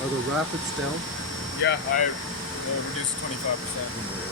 Are the rapids down? Yeah, I reduced 25%.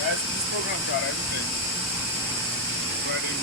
This program's got everything. Ready,